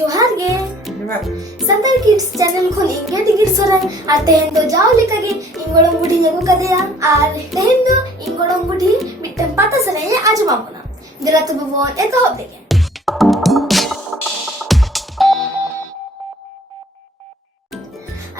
जोहार गे Gimana? संदर kids channel खोल इंगे टिकट सोराय आर तेहेन दो जाओ लेका गे इंगोड़म बुढ़ी ᱧᱮᱜᱩ ᱠᱟᱫᱮᱭᱟ आर तेहेन दो इंगोड़म बुढ़ी मिटन पाता सराय आजमा बोना देला तो बोन एतोहब देगे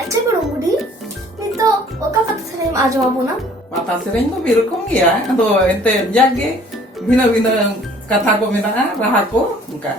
अच्छा गोड़म बुढ़ी नितो ओका पाता सराय आजमा बोना Mata sering tuh biru kong ya, atau ente jage, bina kata ko mina, raha ko, buka.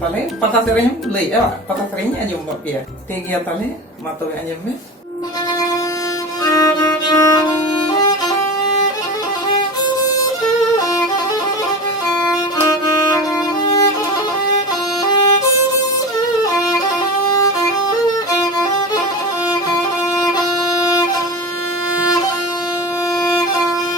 Tale, patah sering lei ya, patah seringnya aja mbak ya. Tiga tale, mata aja me.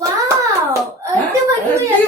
वाव अड्डे बगी या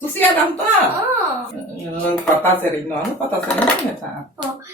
Tuh sih ada tuh. Patah sering no, patah sering ya sa.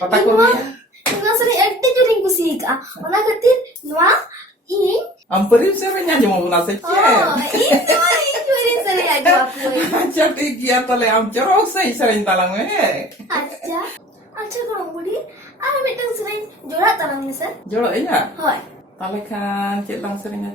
Patah kurnia. इना सरी अड्डे जोरिंग कुसीका ओना खातिर नवा इ Amperin seringnya aja mau nasi Oh, itu ini sering aja aku. Jadi kia tale am cerok sering talang अच्छा अच्छा kalau budi ada mitang sering jorak tarang nih sir Jolo iya. Hoi Tale kan cek lang seringnya.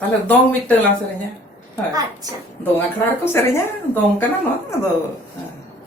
Tale dong miteng lang seringnya. अच्छा Dong akrar ko seringnya, dong kanan no atau.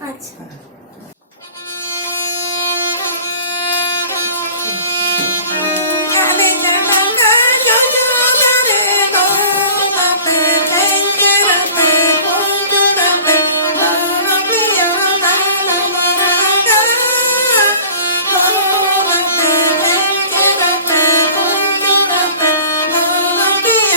अच्छा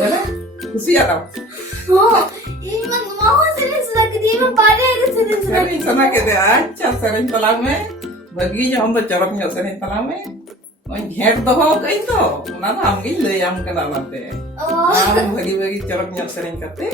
Jadi, kusiat tau. Oh, ini mah mau sering sudah kedua pada ada sering sudah. Sering sana kita aja sering pelame. Baginya untuk coroknya sering pelame. Ngher doh kayak itu. Nana ambil yang kena nanti. Oh, Bagi-bagi coroknya sering kate.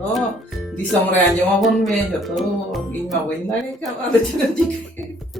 Oh, di somre aja maupun me jatuh. Ini mau ini kalau ada janji.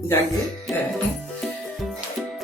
Janji.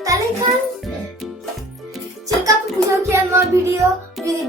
tadi kan चिरका पूछो कि मा video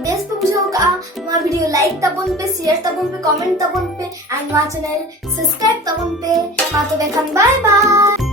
base पे पूछो का मा video like तबन पे share तबन पे comment तबन पे एंड मा चैनल सब्सक्राइब तबन पे मा तो देखन बाय बाय